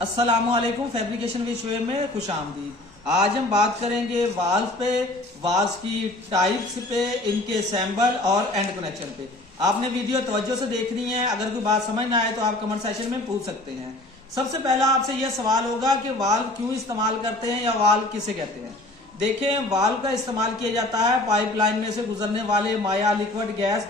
अस्सलामुअलैकुम। Fabrication with Shoaib में खुश आमदीद। आज हम बात करेंगे वाल्व पे, वाल्व की टाइप्स पे, इनके सैम्बल और एंड कनेक्शन पे। आपने वीडियो तवज्जो से देखनी है। अगर कोई बात समझ ना आए तो आप कमेंट सेक्शन में पूछ सकते हैं। सबसे पहला आपसे यह सवाल होगा कि वाल्व क्यों इस्तेमाल करते हैं या वाल्व किसे कहते हैं। देखें, वाल्व का इस्तेमाल किया जाता है पाइपलाइन में से गुजरने वाले माया, लिक्विड, गैस,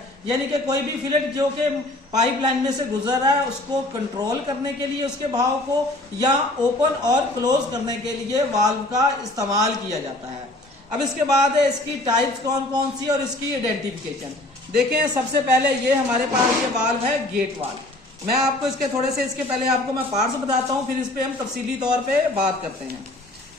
यानी कि कोई भी फ्लूइड जो कि पाइपलाइन में से गुजर रहा है उसको कंट्रोल करने के लिए, उसके बहाव को, या ओपन और क्लोज करने के लिए वाल्व का इस्तेमाल किया जाता है। अब इसके बाद है इसकी टाइप्स कौन कौन सी और इसकी आइडेंटिफिकेशन। देखें, सबसे पहले ये हमारे पास ये वाल्व है गेट वाल्व। मैं आपको इसके थोड़े से इसके पहले आपको मैं पार्ट्स बताता हूं, फिर इस पे हम तफसीली तौर पे बात करते हैं।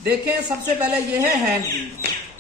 देखें, सबसे पहले ये है हैंड व्हील।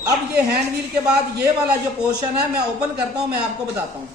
अब ये हैंड व्हील के बाद ये वाला जो पोर्शन है मैं ओपन करता हूं, मैं आपको बताता हूं।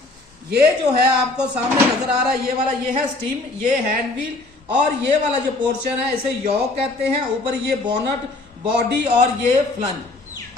ये जो है आपको सामने नजर आ रहा है, ये वाला ये है स्टीम, ये हैंड व्हील, और ये वाला जो पोर्शन है इसे यॉक कहते हैं। ऊपर ये बोनट, बॉडी और ये फ्लंज।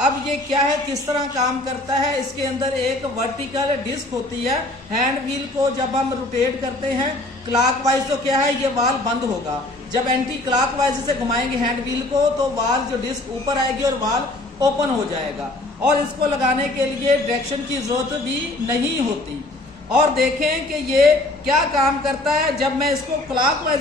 अब ये क्या है, किस तरह काम करता है। इसके अंदर एक वर्टिकल डिस्क होती है। हैंड व्हील को जब हम रोटेट करते हैं क्लॉकवाइज तो क्या है, ये वाल्व बंद होगा। जब एंटी क्लॉकवाइज से घुमाएंगे हैंड व्हील को तो वाल्व जो डिस्क ऊपर आएगी और वाल्व ओपन हो जाएगा। और इसको लगाने के लिए डायरेक्शन की जरूरत भी नहीं होती। और देखें कि ये क्या काम करता है। जब मैं इसको क्लॉकवाइज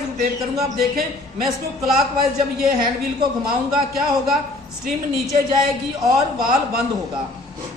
रोटेट करूंगा, आप देखें मैं इसको क्लॉकवाइज जब ये हैंड व्हील को घुमाऊंगा, क्या होगा, स्टीम नीचे जाएगी और वाल्व बंद होगा।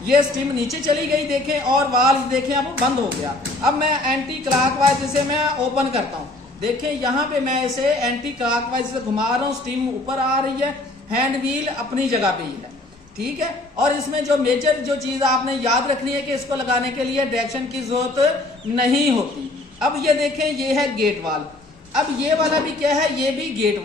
ये स्टीम नीचे चली गई देखें, और वाल्व देखें अब बंद हो गया। अब मैं एंटी क्लॉकवाइज से मैं ओपन करता हूं। देखें, यहाँ पे मैं इसे एंटी क्लॉकवाइज से घुमा रहा हूँ, स्टीम ऊपर आ रही है, हैंड व्हील अपनी जगह पे ही है, ठीक है। और इसमें जो मेजर जो चीज आपने याद रखनी है कि इसको लगाने के लिए डायरेक्शन की जरूरत नहीं होती। अब ये देखें, ये है गेट वाल्व। अब ये वाला भी क्या है, ये भी गेट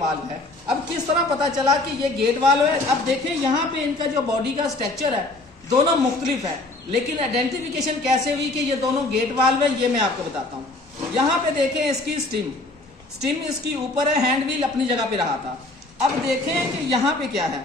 वाल्व है। अब किस तरह पता चला कि ये गेट वाल्व है। अब देखें, यहाँ पे इनका जो बॉडी का स्ट्रक्चर है दोनों मुख्तलिफ है, लेकिन आइडेंटिफिकेशन कैसे हुई कि ये दोनों गेट वाल्व है ये मैं आपको बताता हूँ। यहाँ पे देखें इसकी स्टीम इसकी ऊपर है, हैंड व्हील अपनी जगह पे रहा था। अब देखें कि यहाँ पे क्या है,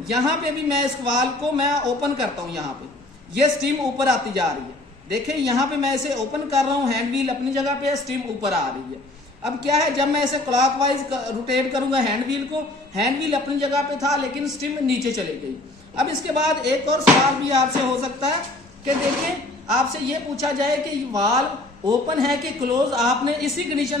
यहाँ पे भी मैं इस वाल्व को मैं ओपन करता हूँ। यहाँ पे ये स्टीम ऊपर आती जा रही है। देखें, यहाँ पे मैं इसे ओपन कर रहा हूँ, हैंड व्हील अपनी जगह पे है, स्टीम ऊपर आ रही है। अब क्या है, जब मैं इसे क्लॉकवाइज रोटेट करूंगा हैंड व्हील को, हैंड व्हील अपनी जगह पे था लेकिन स्टीम नीचे चली गई। अब इसके बाद एक और सवाल भी आपसे हो सकता है कि देखें, आपसे ये पूछा जाए कि वाल्व ओपन है कि क्लोज। आपने इसी कंडीशन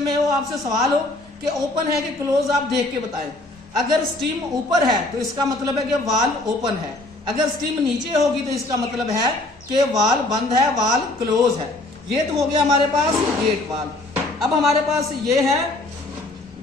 में हो, आपसे सवाल हो कि ओपन है कि क्लोज, आप देख के बताएं। अगर स्टीम ऊपर है तो इसका मतलब है कि वाल्व ओपन है। अगर स्टीम नीचे होगी तो इसका मतलब है कि वाल्व बंद है, वाल्व क्लोज है। ये तो हो गया हमारे पास गेट वाल्व। अब हमारे पास ये है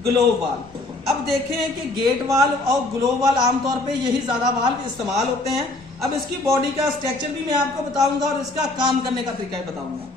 ग्लोव वाल्व। अब देखें कि गेट वाल्व और ग्लोव वाल्व आमतौर पे यही ज्यादा वाल्व इस्तेमाल होते हैं। अब इसकी बॉडी का स्ट्रक्चर भी मैं आपको बताऊंगा और इसका काम करने का तरीका भी बताऊंगा।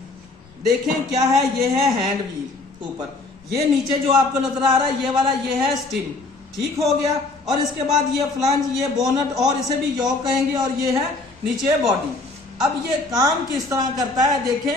देखें क्या है, ये है हैंड व्हील ऊपर, ये नीचे जो आपको नजर आ रहा है ये वाला, ये है स्टीम, ठीक हो गया। और इसके बाद ये फ्लंज, ये बोनट, और इसे भी यॉक कहेंगे, और ये है नीचे बॉडी। अब ये काम किस तरह करता है, देखें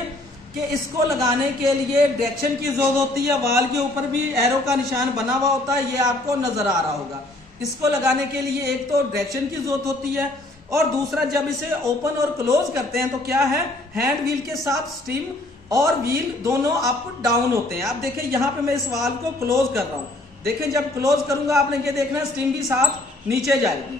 कि इसको लगाने के लिए डायरेक्शन की जरूरत होती है। वाल के ऊपर भी एरो का निशान बना हुआ होता है, ये आपको नजर आ रहा होगा। इसको लगाने के लिए एक तो डायरेक्शन की जरूरत होती है, और दूसरा जब इसे ओपन और क्लोज करते हैं तो क्या है, हैंड व्हील के साथ स्टीम और व्हील दोनों अप डाउन होते हैं। अब देखें, यहाँ पे मैं इस वाल को क्लोज कर रहा हूं। देखें, जब क्लोज करूंगा आपने ये देखना है स्टीम भी साथ नीचे जाएगी।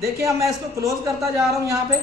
देखिए, अब मैं इसको क्लोज करता जा रहा हूं। यहाँ पे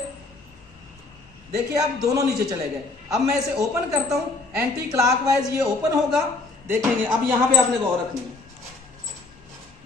देखिए, अब दोनों नीचे चले गए। अब मैं इसे ओपन करता हूं, एंटी क्लॉकवाइज ये ओपन होगा। देखेंगे, अब यहाँ पे आपने गौर रखनी है,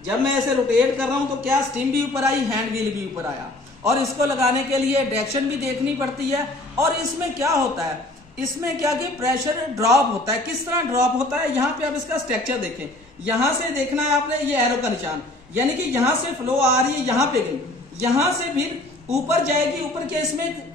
जब मैं इसे रोटेट कर रहा हूं तो क्या स्टीम भी ऊपर आई, हैंड व्हील भी ऊपर आया। और इसको लगाने के लिए डायरेक्शन भी देखनी पड़ती है। और इसमें क्या होता है, इसमें क्या कि प्रेशर ड्रॉप होता है। किस तरह ड्रॉप होता है, यहाँ पे आप इसका स्ट्रक्चर देखें। यहां से देखना है आपने, ये एरो का निशान, यानी कि यहां से फ्लो आ रही है, यहां पे गई, यहां से फिर ऊपर जाएगी। ऊपर के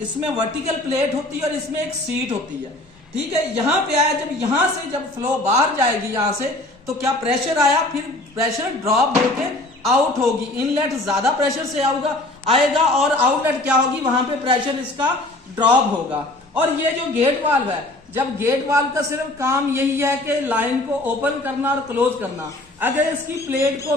इसमें वर्टिकल प्लेट होती है और इसमें एक सीट होती है, ठीक है। यहां पे आया, जब यहां से जब फ्लो बाहर जाएगी यहां से, तो क्या प्रेशर आया, फिर प्रेशर ड्रॉप होके आउट होगी। इनलेट ज्यादा प्रेशर से आएगा और आउटलेट क्या होगी, वहां पे प्रेशर इसका ड्रॉप होगा। और ये जो गेट वाल्व है, जब गेट वाल्व का सिर्फ काम यही है कि लाइन को ओपन करना और क्लोज करना। अगर इसकी प्लेट को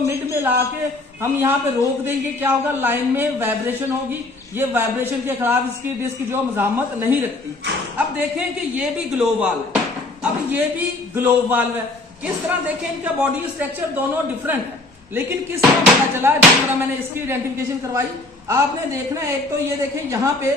मिड में लाके हम यहाँ पे रोक देंगे, क्या होगा, लाइन में वाइब्रेशन होगी। ये वाइब्रेशन के खिलाफ इसकी डिस्क जो मज़ामत नहीं रखती। अब देखें कि ये भी ग्लोव वाल्व है, अब ये भी ग्लोव वाल्व है। किस तरह देखें, इनका बॉडी स्ट्रक्चर दोनों डिफरेंट है। लेकिन किस तरह पता चला, जिस तरह मैंने इसकी आइडेंटिफिकेशन करवाई, आपने देखना है एक तो ये देखें यहाँ पे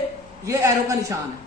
ये एरो का निशान है,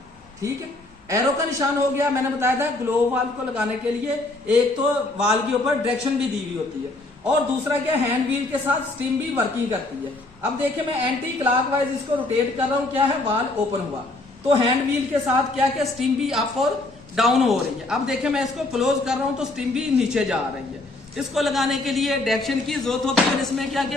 ठीक है, एरो का निशान हो गया। मैंने बताया था ग्लोव वाल्व को लगाने के लिए एक तो वाल्व के ऊपर डायरेक्शन भी दी हुई होती है, और दूसरा क्या, हैंड व्हील के साथ स्टीम भी वर्किंग करती है। अब देखिए मैं एंटी क्लॉकवाइज इसको रोटेट कर रहा हूँ, क्या है, वाल्व ओपन हुआ, तो हैंड व्हील के साथ क्या क्या स्टीम भी अप और डाउन हो रही है। अब देखिए मैं इसको क्लोज कर रहा हूँ तो स्टीम भी नीचे जा रही है। इसको लगाने के लिए डायरेक्शन की जरूरत होती है, इसमें क्या कि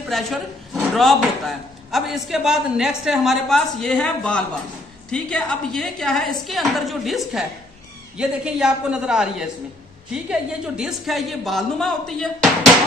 प्रेशर ड्रॉप होता है। अब इसके बाद नेक्स्ट है हमारे पास ये है बाल बाल, ठीक है। अब ये क्या है, इसके अंदर जो डिस्क है ये देखें, ये आपको नजर आ रही है इसमें, ठीक है। ये जो डिस्क है ये बालनुमा होती है,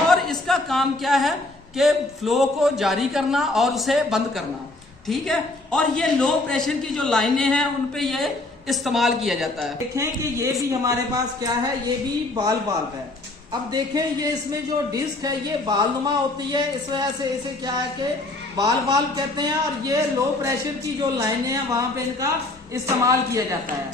और इसका काम क्या है कि फ्लो को जारी करना और उसे बंद करना, ठीक है। और ये लो प्रेशर की जो लाइनें हैं उन पे ये इस्तेमाल किया जाता है। देखें कि ये भी हमारे पास क्या है, ये भी बाल बाल्ब है। अब देखें ये इसमें जो डिस्क है ये बालनुमा होती है, इस वजह से इसे क्या है कि बाल बाल्ब कहते हैं, और ये लो प्रेशर की जो लाइनें हैं वहां पे इनका इस्तेमाल किया जाता है।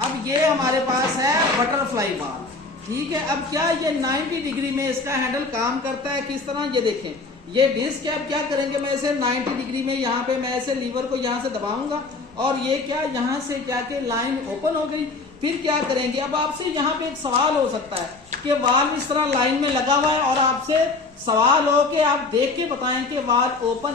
अब ये हमारे पास है बटरफ्लाई बाल्ब, ठीक है। अब क्या ये 90 डिग्री में इसका हैंडल काम करता है, किस तरह, ये देखें ये डिस्क है। अब क्या करेंगे, मैं इसे 90 डिग्री में यहाँ पे मैं ऐसे लीवर को यहाँ से दबाऊंगा, और ये क्या यहाँ से क्या कि लाइन ओपन हो गई। फिर क्या करेंगे, अब आपसे यहाँ पे एक सवाल हो सकता है कि वाल्व इस तरह लाइन में लगा हुआ है, और आपसे सवाल हो कि आप देख के बताएं कि वाल्व ओपन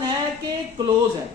है कि क्लोज है।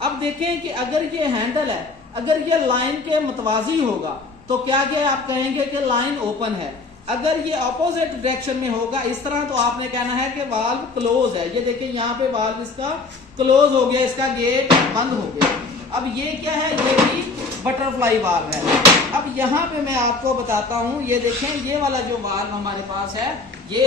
अब देखें कि अगर ये हैंडल है, अगर ये लाइन के मुतवाजी होगा तो क्या आप कहेंगे कि लाइन ओपन है। अगर ये ऑपोजिट डायरेक्शन में होगा इस तरह, तो आपने कहना है कि वाल्व क्लोज है। ये देखिए यहाँ पे वाल्व इसका क्लोज हो गया, इसका गेट बंद हो गया। अब ये क्या है, ये भी बटरफ्लाई वाल्व है। अब यहाँ पे मैं आपको बताता हूँ, ये देखें ये वाला जो वाल्व हमारे पास है ये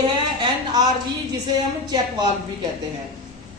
है NRV, जिसे हम चेक वाल्व भी कहते हैं।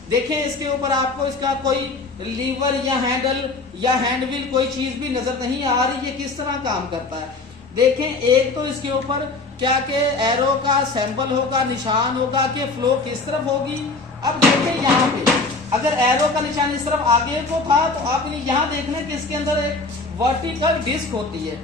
देखें इसके ऊपर आपको इसका कोई लीवर या हैंडल या हैंड व्हील कोई चीज भी नजर नहीं आ रही, ये किस तरह काम करता है। देखें एक तो इसके ऊपर क्या के एरो का सैंपल होगा, निशान होगा कि फ्लो किस तरफ होगी। अब देखें यहाँ पे अगर एरो का निशान इस तरफ आगे को था तो आपने यहाँ देखना कि इसके अंदर एक वर्टिकल डिस्क होती है।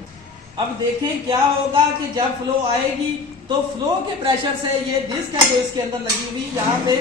अब देखें क्या होगा कि जब फ्लो आएगी तो फ्लो के प्रेशर से ये डिस्क है जो इसके अंदर लगी हुई यहाँ पे,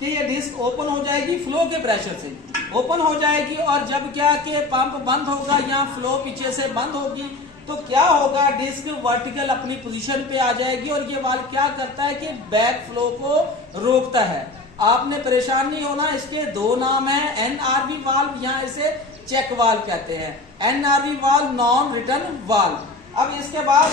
कि ये डिस्क ओपन हो जाएगी, फ्लो के प्रेशर से ओपन हो जाएगी। और जब क्या कि पंप बंद होगा या फ्लो पीछे से बंद होगी तो क्या होगा, डिस्क वर्टिकल अपनी पोजीशन पे आ जाएगी, और ये वाल्व क्या करता है कि बैक फ्लो को रोकता है। आपने परेशान नहीं होना, इसके दो नाम है, NRV वाल्व या इसे चेक वाल्व कहते हैं। NRV valve non return valve. अब इसके बाद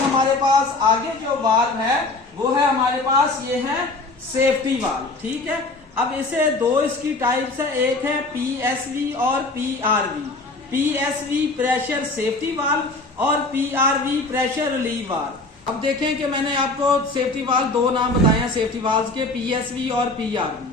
हमारे पास आगे जो वाल्व है वो है हमारे पास ये है सेफ्टी वाल्व, ठीक है। अब इसे दो इसकी टाइप्स है, एक है PSV और PRV। PSV pressure safety valve और PRV प्रेशर रिलीव वाल्व। अब देखें कि मैंने आपको सेफ्टी वाल्व दो नाम बताए हैं सेफ्टी वाल्व के, PSV और PRV।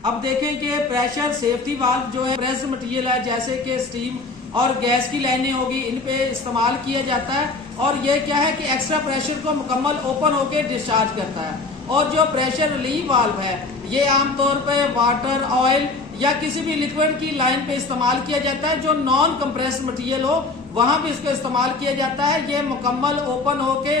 अब देखें कि प्रेशर सेफ्टी वाल्व जो है प्रेस्ड मटेरियल है, जैसे कि स्टीम और गैस की लाइनें होगी, इन पे इस्तेमाल किया जाता है। और ये क्या है कि एक्स्ट्रा प्रेशर को मुकम्मल ओपन होकर डिस्चार्ज करता है। और जो प्रेशर रिलीव वाल्व है ये आमतौर पे वाटर, ऑयल या किसी भी लिक्विड की लाइन पे इस्तेमाल किया जाता है, जो नॉन कंप्रेस्ड मटेरियल हो वहां भी इसको इस्तेमाल किया जाता है। ये मुकम्मल ओपन होके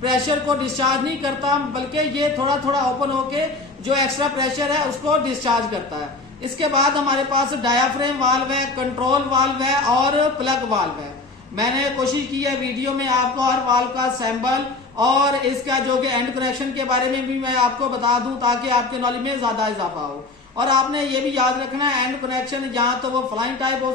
प्रेशर को डिस्चार्ज नहीं करता, बल्कि ये थोड़ा थोड़ा ओपन होके जो एक्स्ट्रा प्रेशर है उसको डिस्चार्ज करता है। इसके बाद हमारे पास डायाफ्रेम वाल्व है, कंट्रोल वाल्व है और प्लग वाल्व है। मैंने कोशिश की है वीडियो में आपको हर वाल्व का सैंपल और इसका जो कि एंड कनेक्शन के बारे में भी मैं आपको बता दूं, ताकि आपके नॉलेज में ज्यादा इजाफा हो। और आपने ये भी याद रखना है एंड कनेक्शन या तो वो फ्लाइंग टाइप हो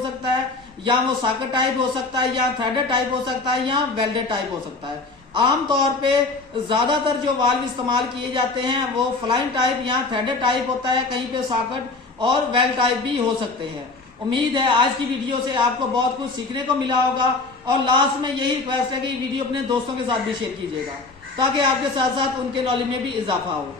सकता है, या वो सॉकेट टाइप हो सकता है, या थ्रेडेड टाइप हो सकता है, या वेल्डेड टाइप हो सकता है। आमतौर पे ज्यादातर जो वाल्व इस्तेमाल किए जाते हैं वो फ्लाइंग टाइप या थ्रेडेड टाइप होता है, कहीं पे सॉकेट और वेल टाइप भी हो सकते हैं। उम्मीद है आज की वीडियो से आपको बहुत कुछ सीखने को मिला होगा, और लास्ट में यही रिक्वेस्ट है कि वीडियो अपने दोस्तों के साथ भी शेयर कीजिएगा, ताकि आपके साथ साथ उनके नॉलेज में भी इजाफा हो।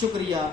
शुक्रिया।